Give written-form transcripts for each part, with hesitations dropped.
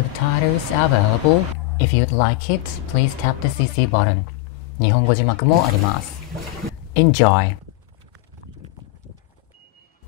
subtitles available. If you'd like it, please tap the CC button. 日本語字幕もあります。Enjoy!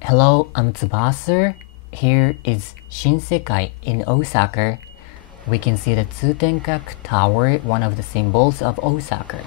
Hello, I'm Tsubasa. Here is Shinsekai in Osaka. We can see the Tsutenkaku Tower, one of the symbols of Osaka.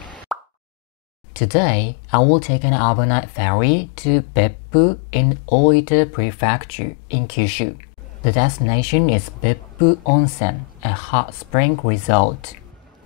Today, I will take an overnight ferry to Beppu in Oita Prefecture in Kyushu. The destination is Beppu Onsen, a hot spring resort.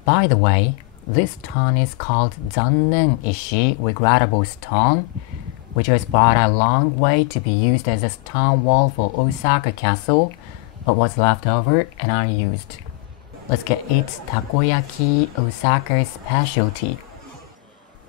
By the way, this stone is called Zannen Ishi, regrettable stone, which was brought a long way to be used as a stone wall for Osaka Castle, but was left over and unused. Let's get its takoyaki, Osaka's specialty.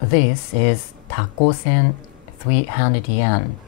This is takosen, 300 yen.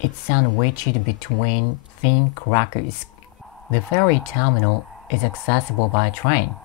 It's sandwiched between thin crackers. The ferry terminal is accessible by train.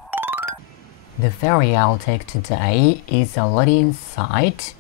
The ferry I'll take today is already in sight.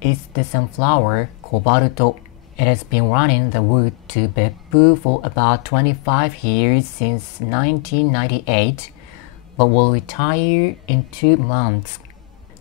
It's the sunflower Kobaruto. It has been running the route to Beppu for about 25 years since 1998, but will retire in 2 months.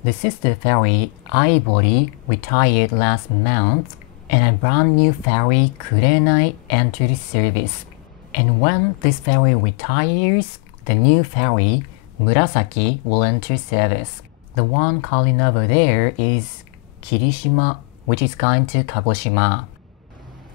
The sister ferry Aibori retired last month, and a brand new ferry Kurenai entered service. And when this ferry retires, the new ferry Murasaki will enter service. The one calling over there is Kirishima, which is going to Kagoshima.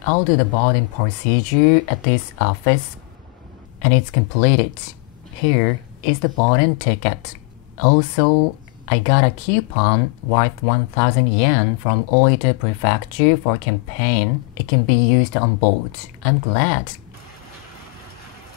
I'll do the boarding procedure at this office, and it's completed. Here is the boarding ticket. Also, I got a coupon worth 1,000 yen from Oita Prefecture for a campaign. It can be used on board. I'm glad.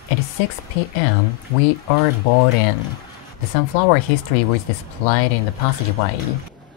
At 6 p.m., we are boarding. The sunflower history was displayed in the passageway.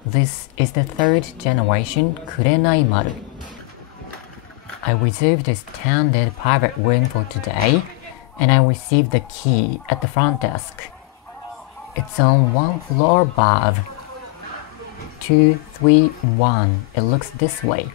This is the 3rd generation Kurenai Maru. I reserved a standard private room for today, and I received the key at the front desk. It's on 1 floor above. 231. It looks this way.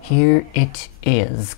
Here it is.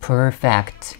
Perfect.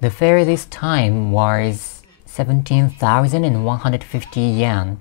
The fare this time was 17,150 yen.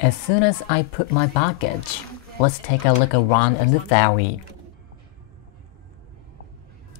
As soon as I put my baggage, let's take a look around on the ferry.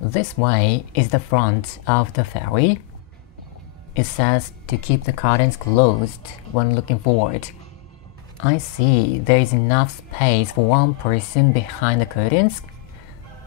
This way is the front of the ferry. It says to keep the curtains closed when looking forward. I see there is enough space for one person behind the curtains.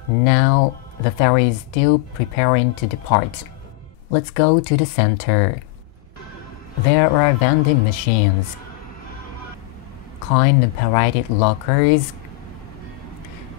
Now the ferry is still preparing to depart. Let's go to the center. There are vending machines, coin-operated lockers.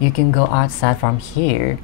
You can go outside from here.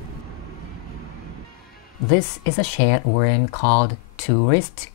This is a shared room called Tourist.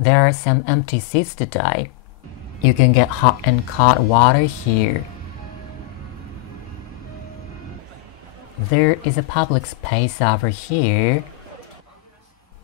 There are some empty seats today. You can get hot and cold water here. There is a public space over here.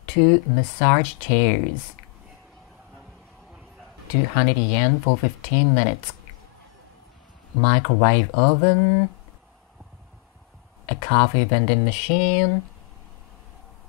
2 massage chairs. 200 yen for 15 minutes. Microwave oven, a coffee vending machine,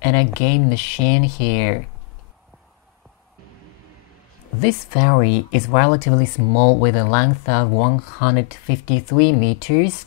and a game machine here. This ferry is relatively small with a length of 153 meters,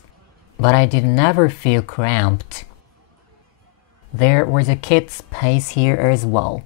but I did never feel cramped. There was a kid space here as well.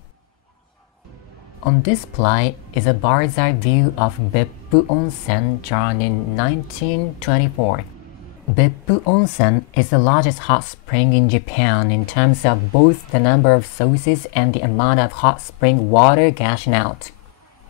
On display is a bird's eye view of Beppu Onsen drawn in 1924. Beppu Onsen is the largest hot spring in Japan in terms of both the number of sources and the amount of hot spring water gushing out.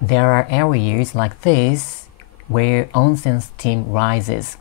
There are areas like this where onsen steam rises.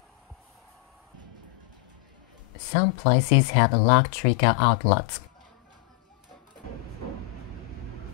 Some places have electrical outlets.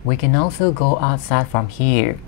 We can also go outside from here.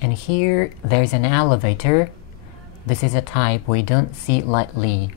And here there's an elevator. This is a type we don't see lightly.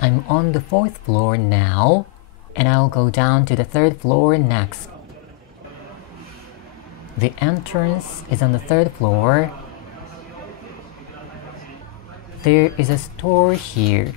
I'm on the 4th floor now, and I'll go down to the 3rd floor next. The entrance is on the third floor. There is a store here.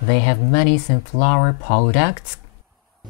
They have many sunflower products.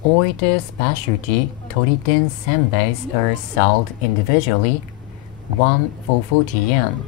Oita specialty Toriten senbeis are sold individually, one for 40 yen.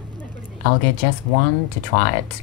I'll get just one to try it.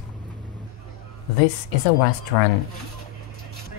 This is a restaurant.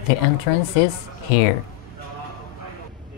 The entrance is here.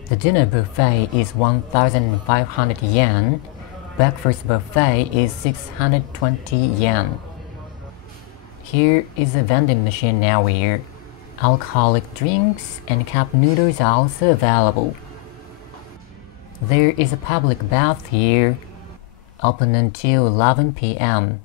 The dinner buffet is 1,500 yen. Breakfast buffet is 620 yen. Here is a vending machine area. Alcoholic drinks and cup noodles are also available. There is a public bath here, open until 11 p.m.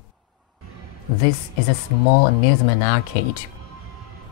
This is a small amusement arcade.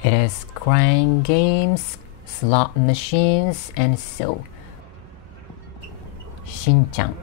It has crane games, slot machines, and so. Shinchan.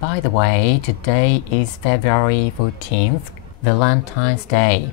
By the way, today is February 14th, Valentine's Day,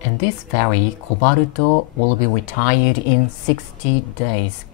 and this ferry, Kobaruto, will be retired in 60 days.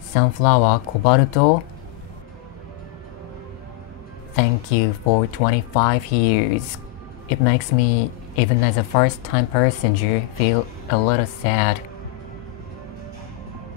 Sunflower Kobaruto, thank you for 25 years. It makes me, even as a first-time passenger, feel a little sad.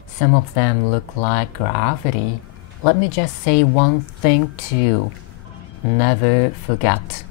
Some of them look like graffiti. Let me just say one thing too. Never forget.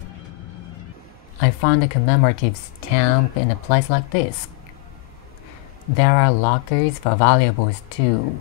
I found a commemorative stamp in a place like this. There are lockers for valuables too.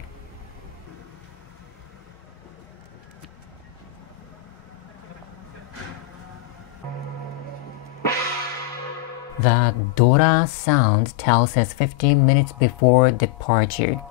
The Dora sound tells us 15 minutes before departure.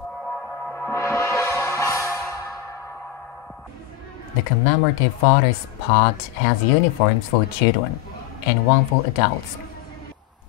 The commemorative photo spot has uniforms for children and one for adults.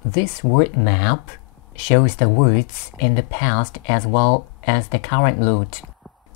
This route map shows the routes in the past as well as the current route.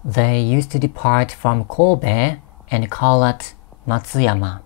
They used to depart from Kobe and call it Matsuyama.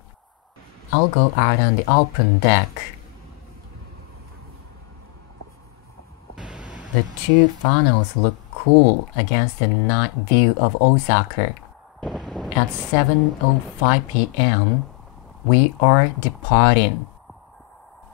I'll go out on the open deck. The two funnels look cool against the night view of Osaka. At 7:05 p.m., we are departing.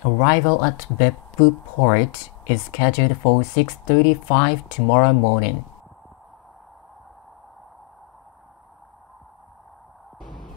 Arrival at Beppu Port is scheduled for 6:35 tomorrow morning.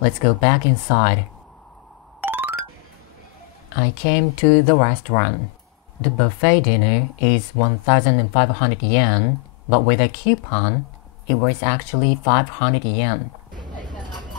Let's go back inside. I came to the restaurant. The buffet dinner is 1,500 yen, but with a coupon, it was actually 500 yen.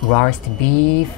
Roast beef,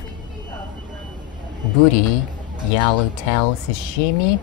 buri, yellowtail sashimi,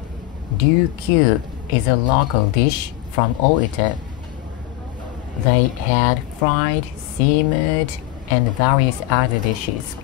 ryukyu is a local dish from Oita. They had fried, simmered, and various other dishes.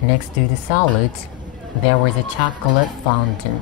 Next to the salad, there was a chocolate fountain.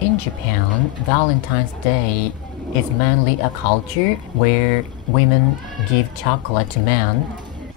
In Japan, Valentine's Day is mainly a culture where women give chocolate to men.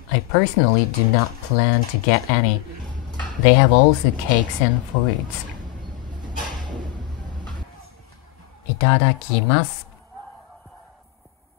I personally do not plan to get any. They have also cakes and fruits. Itadakimasu.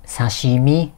Sashimi.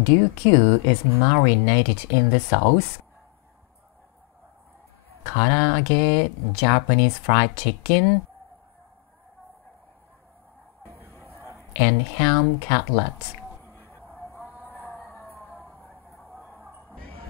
Ryukyu is marinated in the sauce. Karaage, Japanese fried chicken, and ham cutlets.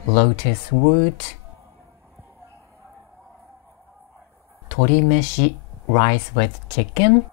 Lotus root, torimeshi, rice with chicken.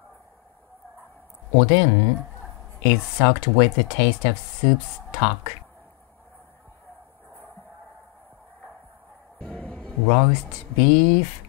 Oden is soaked with the taste of soup stock. Roast beef,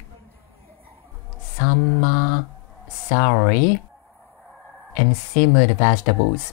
samma, saori, and simmered vegetables.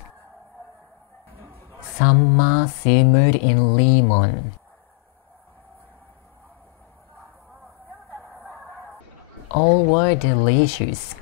Samma simmered in lemon. All were delicious.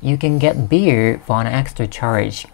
You can get beer for an extra charge.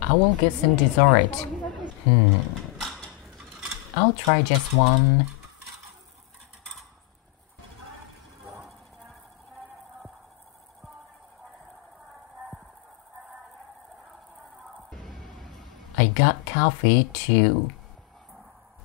I will get some dessert. I'll try just one. I got coffee too.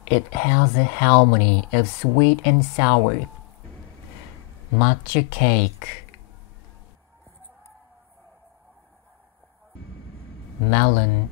It has a harmony of sweet and sour. Matcha cake. Melon.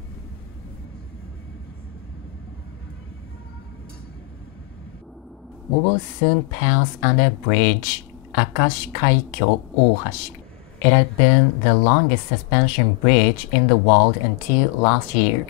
We will soon pass under bridge Akashi Kaikyo Ohashi. It had been the longest suspension bridge in the world until last year.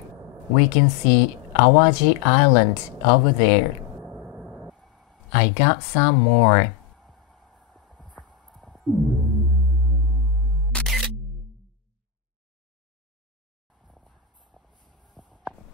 We can see Awaji Island over there. I got some more.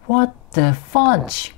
What the fudge?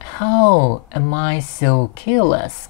How am I so careless?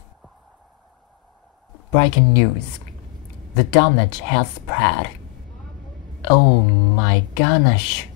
Breaking news. The damage has spread. Oh my gosh.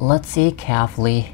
Let's see carefully.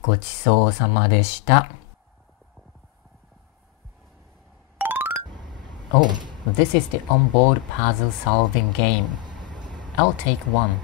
ごちそうさまでした。Oh, this is the onboard puzzle solving game. I'll take one.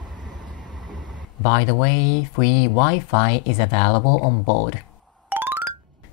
By the way, free Wi-Fi is available on board.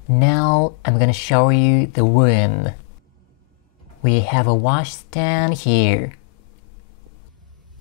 Now I'm gonna show you the room. We have a washstand here.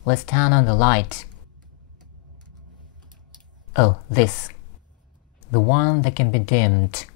Let's turn on the light. Oh, this. The one that can be dimmed.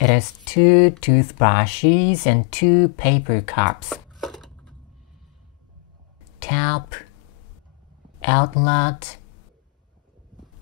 It has 2 toothbrushes and 2 paper cups. Tap, outlet,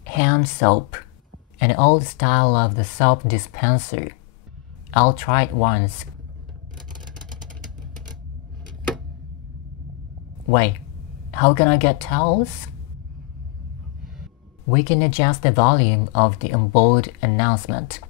hand soap, an old style of the soap dispenser. I'll try it once. Wait, how can I get towels? We can adjust the volume of the onboard announcement.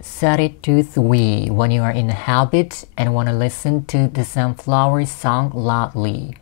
Set it to 3 when you are in a habit and want to listen to the Sunflower song loudly.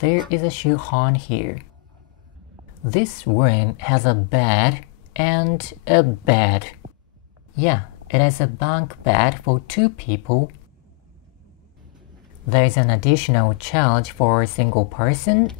There is a shoehorn here. This room has a bed and a bed. Yeah, it has a bunk bed for 2 people. There is an additional charge for a single person,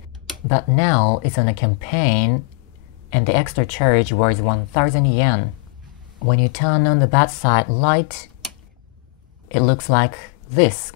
but now it's on a campaign and the extra charge was 1,000 yen. When you turn on the bedside light, it looks like this.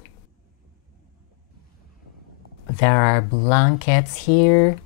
There are blankets here.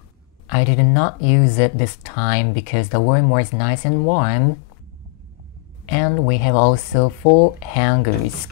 I did not use it this time because the room was nice and warm. And we have also 4 hangers.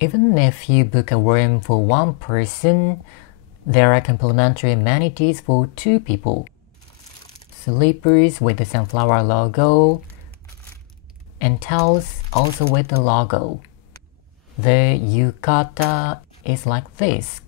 Even if you book a room for 1 person, there are complimentary amenities for 2 people. Slippers with the Sunflower logo, and towels also with the logo. The yukata is like this.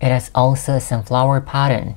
It has also a sunflower pattern.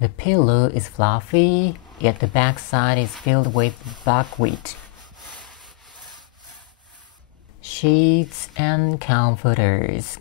The pillow is fluffy, yet the backside is filled with buckwheat. Sheets and comforters.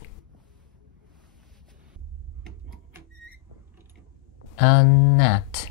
A net.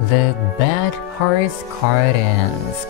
The bed has curtains.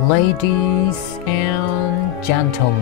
Ladies and gentlemen,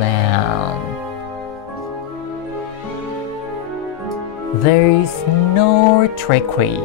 there is no trickery.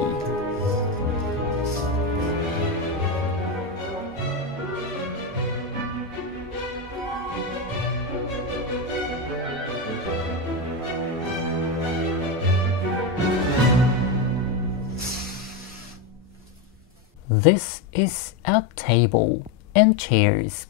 This is a table and chairs.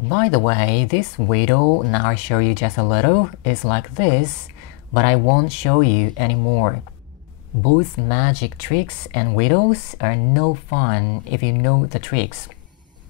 By the way, this window, now I show you just a little, is like this, but I won't show you anymore. Both magic tricks and windows are no fun if you know the tricks.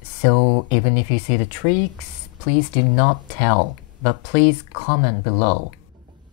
So even if you see the tricks, please do not tell, but please comment below.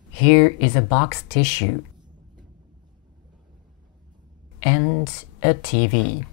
Here is a box tissue and a TV.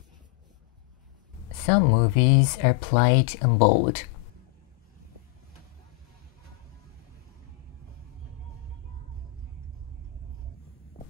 Some movies are played on board.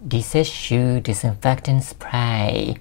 This is shoe disinfectant spray.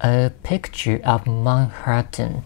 A picture of Manhattan.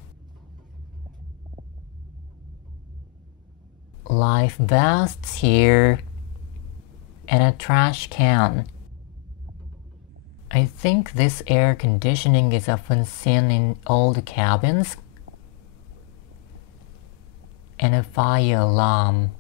Life vests here. And a trash can. I think this air conditioning is often seen in old cabins. And a fire alarm.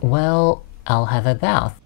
Well, I'll have a bath.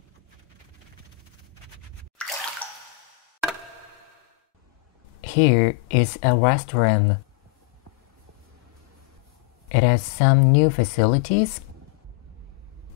Here is a restroom. It has some new facilities.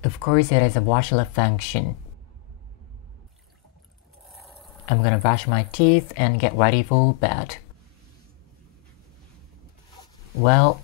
Of course, it has a washlet function. I'm gonna brush my teeth and get ready for bed. Well,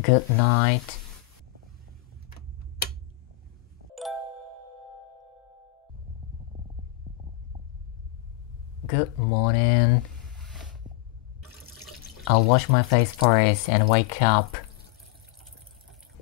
good night. Good morning. I'll wash my face first and wake up.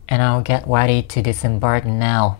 And I'll get ready to disembark now.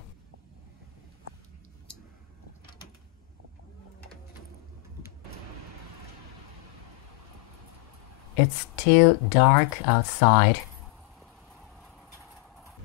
It's still dark outside.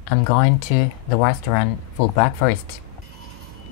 I'm going to the restaurant for breakfast.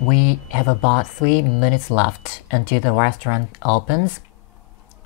We have about 3 minutes left until the restaurant opens.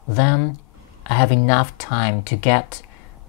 Then I have enough time to get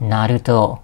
Naruto.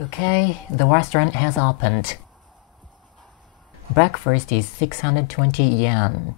Okay, the restaurant has opened. Breakfast is 620 yen.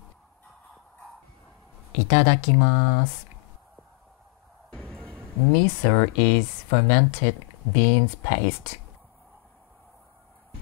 Itadakimasu. Miso is fermented beans paste.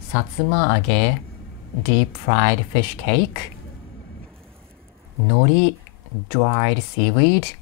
Satsuma-age, deep fried fish cake. Nori, dried seaweed.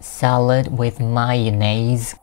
Salad with mayonnaise.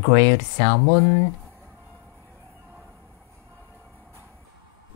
Grilled salmon.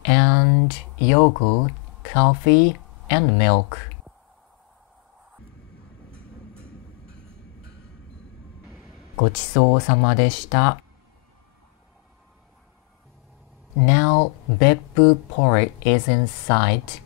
And yogurt, coffee, and milk. Gochisou-sama deshita. Now Beppu Port is in sight.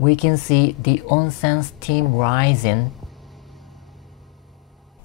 We can see the onsen steam rising.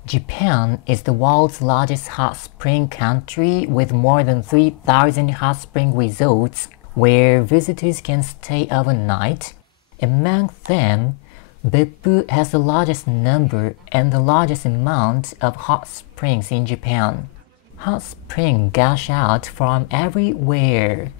Japan is the world's largest hot spring country with more than 3,000 hot spring resorts where visitors can stay overnight. Among them, Beppu has the largest number and the largest amount of hot springs in Japan. Hot springs gush out from everywhere.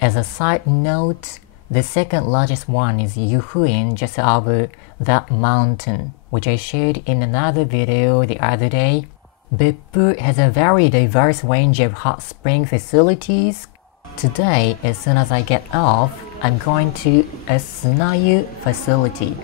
As a side note, the second largest one is Yufuin, just over that mountain, which I shared in another video the other day. Beppu has a very diverse range of hot spring facilities. Today, as soon as I get off, I'm going to a Sunayu facility.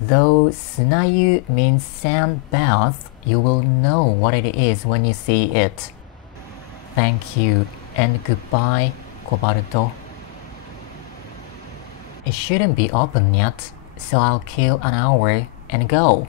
Though Sunayu means sand bath, you will know what it is when you see it. Thank you and goodbye, Kobaruto. It shouldn't be open yet, so I'll kill an hour and go.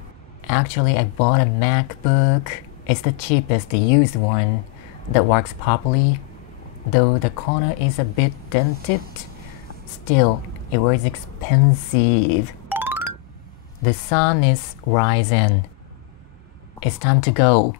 Actually, I bought a MacBook. It's the cheapest used one that works properly. Though the corner is a bit dented, still, it was expensive. The sun is rising. It's time to go.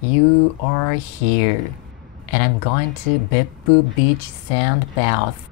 You are here, and I'm going to Beppu Beach Sand Bath.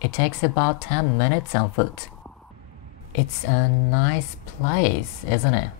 It takes about 10 minutes on foot. It's a nice place, isn't it?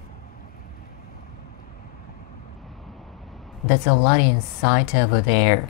There's a lot in sight over there.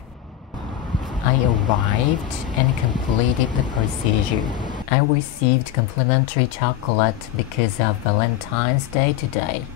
I arrived and completed the procedure. I received complimentary chocolate because of Valentine's Day today.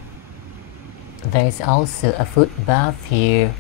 There's also a foot bath here.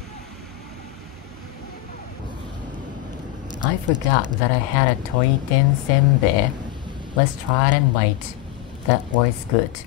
I forgot that I had a Toriten senbei. Let's try it and wait. That was good.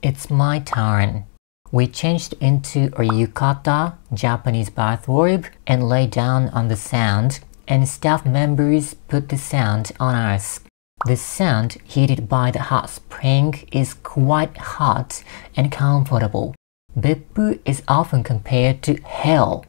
It's my turn. We changed into a yukata, Japanese bathrobe, and lay down on the sand, and staff members put the sand on us. The sand heated by the hot spring is quite hot and comfortable. Beppu is often compared to hell,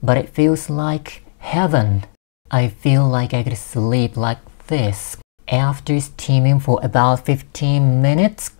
but it feels like heaven. I feel like I could sleep like this. After steaming for about 15 minutes,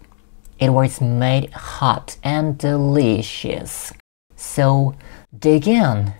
it was made hot and delicious. So, dig in!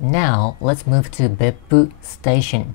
Now, let's move to Beppu Station.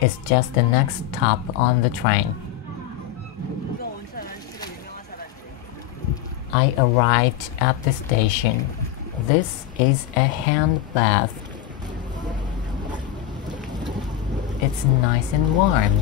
It's just the next stop on the train. I arrived at the station. This is a hand bath. It's nice and warm.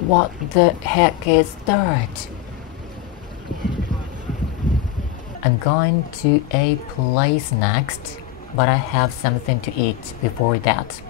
What the heck is that? I'm going to a place next, but I have something to eat before that.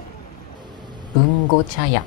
Bungo Chaya.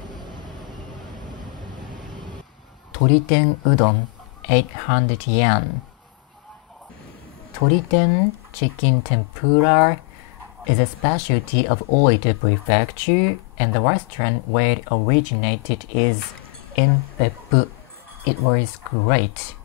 Toriten udon, 800 yen. Toriten chicken tempura is a specialty of Oita Prefecture, and the restaurant where it originated is in Beppu. It was great.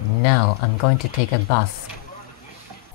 Now I'm going to take a bus.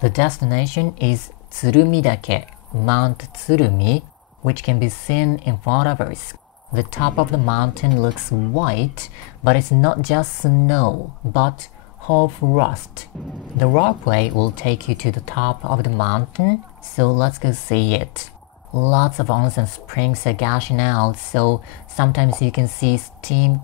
The destination is Tsurumidake, Mount Tsurumi, which can be seen in front of us. The top of the mountain looks white, but it's not just snow, but hoarfrost. The walkway will take you to the top of the mountain, so let's go see it. Lots of onsen springs are gushing out, so sometimes you can see steam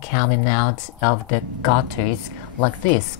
coming out of the gutters like this.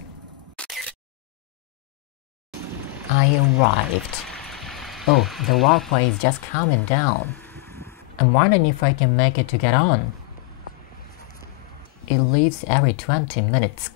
I arrived. Oh, the walkway is just coming down. I'm wondering if I can make it to get on. It leaves every 20 minutes.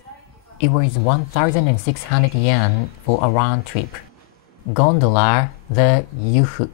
It was 1,600 yen for a round trip. Gondola the Yufu.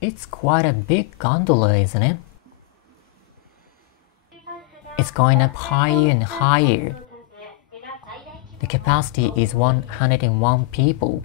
It's quite a big gondola, isn't it? It's going up higher and higher. The capacity is 101 people.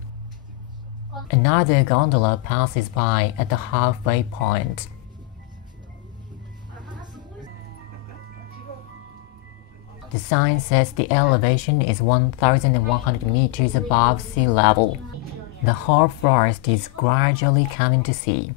Another gondola passes by at the halfway point. The sign says the elevation is 1,100 meters above sea level. The hoarfrost is gradually coming to sea.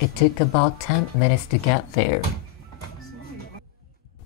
It took about 10 minutes to get there.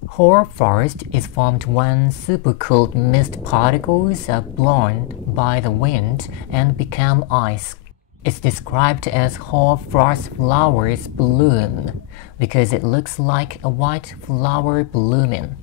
Hoarfrost is formed when supercooled mist particles are blown by the wind and become ice. It's described as hoarfrost flowers bloom because it looks like a white flower blooming.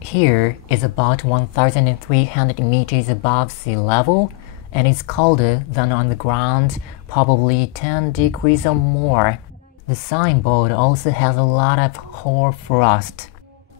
Here is about 1,300 meters above sea level, and it's colder than on the ground, probably 10 degrees or more. The signboard also has a lot of hoarfrost.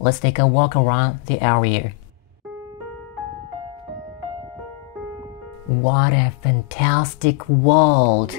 Let's take a walk around the area. What a fantastic world!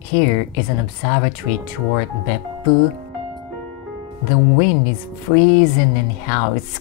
Here is an observatory toward Beppu. The wind is freezing in house.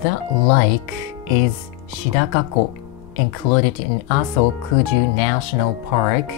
That lake is Shidakako, included in Aso Kuju National Park.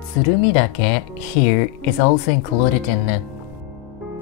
Tsurumidake here is also included in it.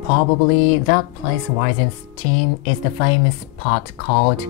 Probably that place rising steam is the famous spot called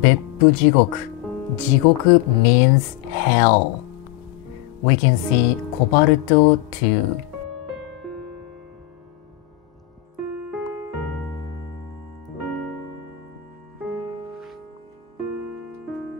Beppu Jigoku. Jigoku means hell. We can see Kobaruto too.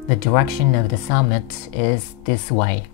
The direction of the summit is this way.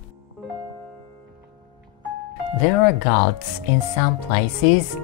There are gods in some places,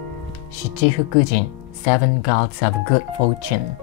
Shichifukujin, 7 gods of good fortune.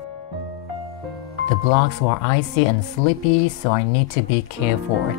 The blocks were icy and slippy, so I need to be careful.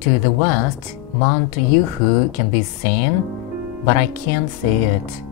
To the west, Mount Yuhu can be seen, but I can't see it.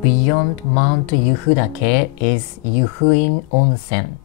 Beyond Mount Yuhu-dake is Yufuin Onsen.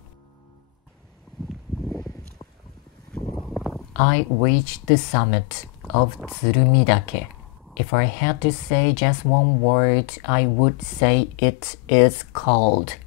I reached the summit of Tsurumi-dake. If I had to say just one word, I would say it is cold.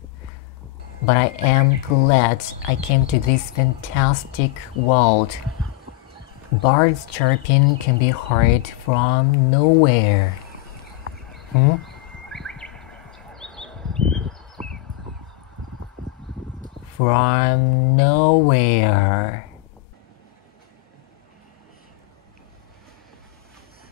But I am glad I came to this fantastic world. Birds chirping can be heard from nowhere. From nowhere.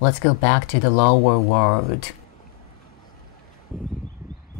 Let's go back to the lower world.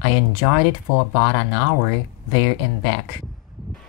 I enjoyed it for about an hour there and back.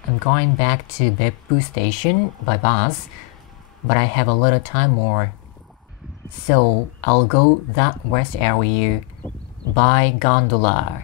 I'm going back to Beppu Station by bus, but I have a little time more. So I'll go that west area by gondola.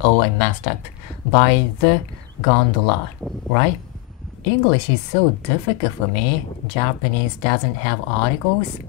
Oh, I messed up. By the gondola, right? English is so difficult for me. Japanese doesn't have articles.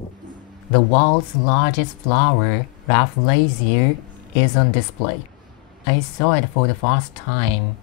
The world's largest flower, Rafflesia, is on display. I saw it for the first time.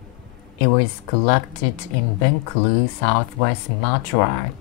It was collected in Bengkulu, southwest Sumatra.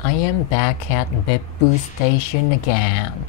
I am back at Beppu Station again.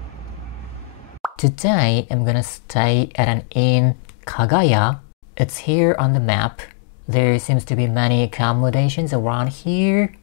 Today I'm gonna stay at an inn, Kagaya. It's here on the map. There seems to be many accommodations around here.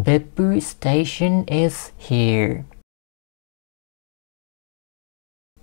Beppu Station is here.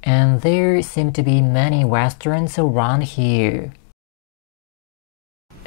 And there seem to be many restaurants around here.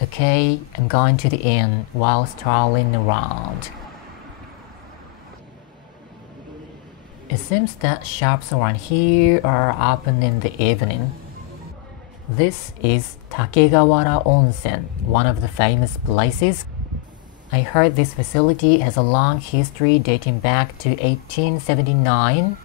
Okay, I'm going to the inn while strolling around. It seems that shops around here are open in the evening. This is Takegawara Onsen, one of the famous places. I heard this facility has a long history dating back to 1879.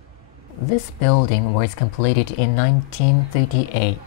This building was completed in 1938.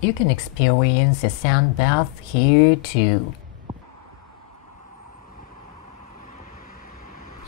You can experience a sand bath here too.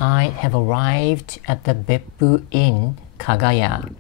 I have arrived at the Beppu Inn, Kagaya.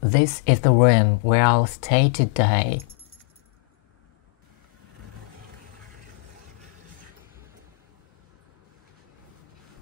This is the room where I'll stay today.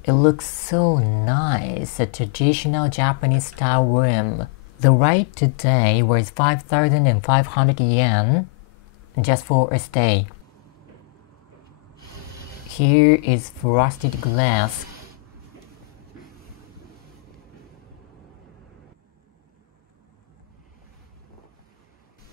It looks so nice, a traditional Japanese style room. The rate today was 5,500 yen just for a stay. Here is frosted glass.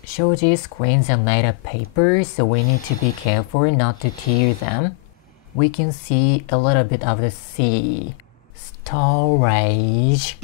Shoji screens are made of paper, so we need to be careful not to tear them. We can see a little bit of the sea. Storage.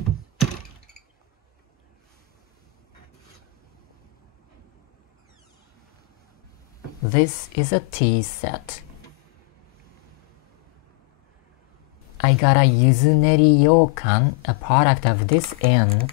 This is a tea set. I got a Yuzuneri Yokan, a product of this inn.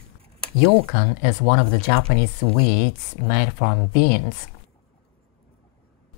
Yokan is one of the Japanese sweets made from beans.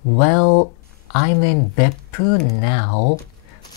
Well, I'm in Beppu now.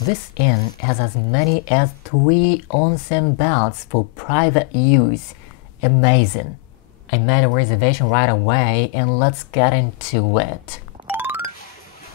This inn has as many as 3 onsen baths for private use. Amazing. I made a reservation right away and let's get into it.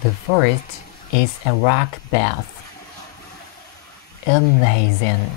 The first is a rock bath. Amazing.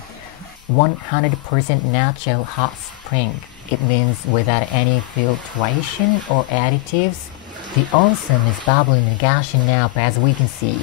100% natural hot spring. It means without any filtration or additives. The onsen is bubbling and gushing up as we can see.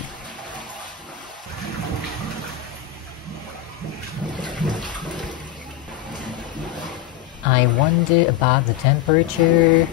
I wonder about the temperature.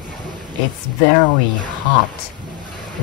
It's very hot.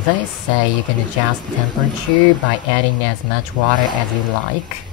They say you can adjust the temperature by adding as much water as you like.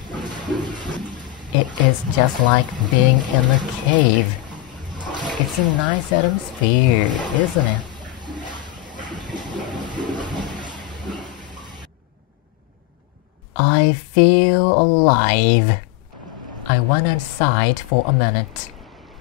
It is just like being in a cave. It's a nice atmosphere, isn't it? I feel alive. I went outside for a minute.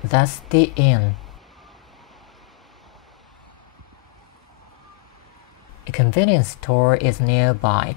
That's the inn. A convenience store is nearby.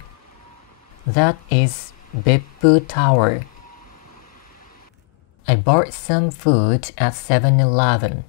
That is Beppu Tower. I bought some food at 7-Eleven.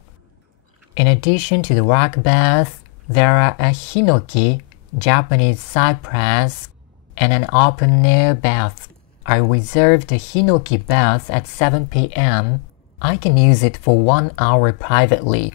In addition to the rock bath, there are a hinoki, Japanese cypress, and an open-air bath. I reserved the hinoki bath at 7 p.m. I can use it for 1 hour privately.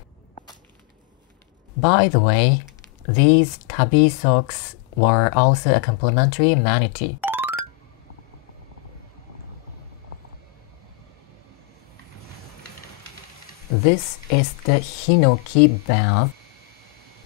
By the way, these tabi socks were also a complimentary amenity. This is the hinoki bath.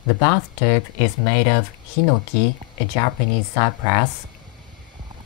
The bathtub is made of hinoki, a Japanese cypress.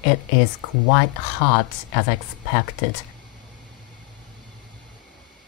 It is quite hot as expected.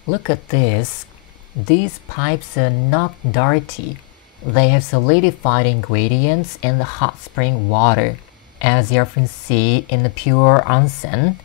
Look at this. These pipes are not dirty. They have solidified ingredients in the hot spring water, as you often see in the pure onsen.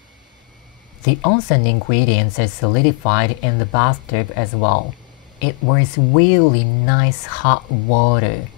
The onsen ingredients are solidified in the bathtub as well. It was really nice hot water.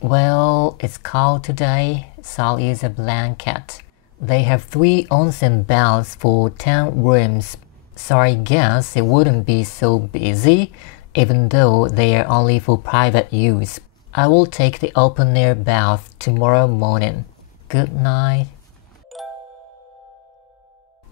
Well, it's cold today, so I'll use a blanket. They have 3 onsen baths for 10 rooms, so I guess it wouldn't be so busy, even though they are only for private use. I will take the open-air bath tomorrow morning. Good night.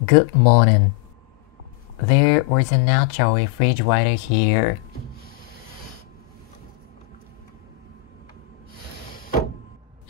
Good morning. There was a natural refrigerator here.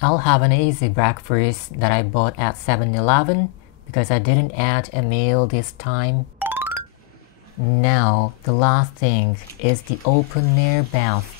I'll have an easy breakfast that I bought at 7-Eleven because I didn't add a meal this time. Now, the last thing is the open-air bath.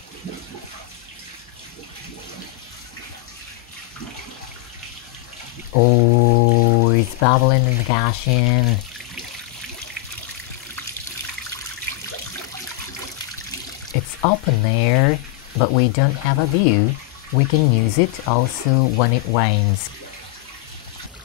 Oh, it's bubbling and gushing. It's open air, but we don't have a view. We can use it also when it rains.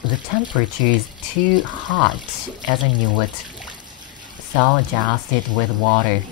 The temperature is too hot as I knew it, so I'll adjust it with water.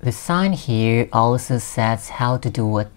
The sign here also says how to do it.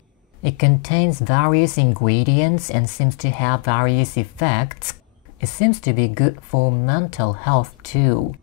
It contains various ingredients and seems to have various effects. It seems to be good for mental health too.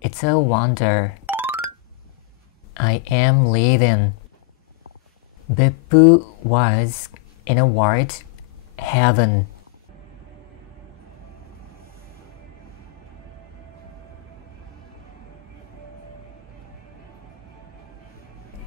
It's a wonder. I am leaving. Beppu was, in a word, heaven.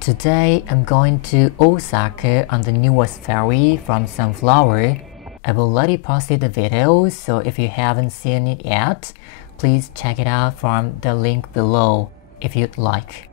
Today I'm going to Osaka on the newest ferry from Sunflower. I've already posted the video, so if you haven't seen it yet, please check it out from the link below if you'd like.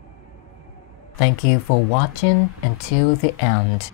Thank you for watching until the end.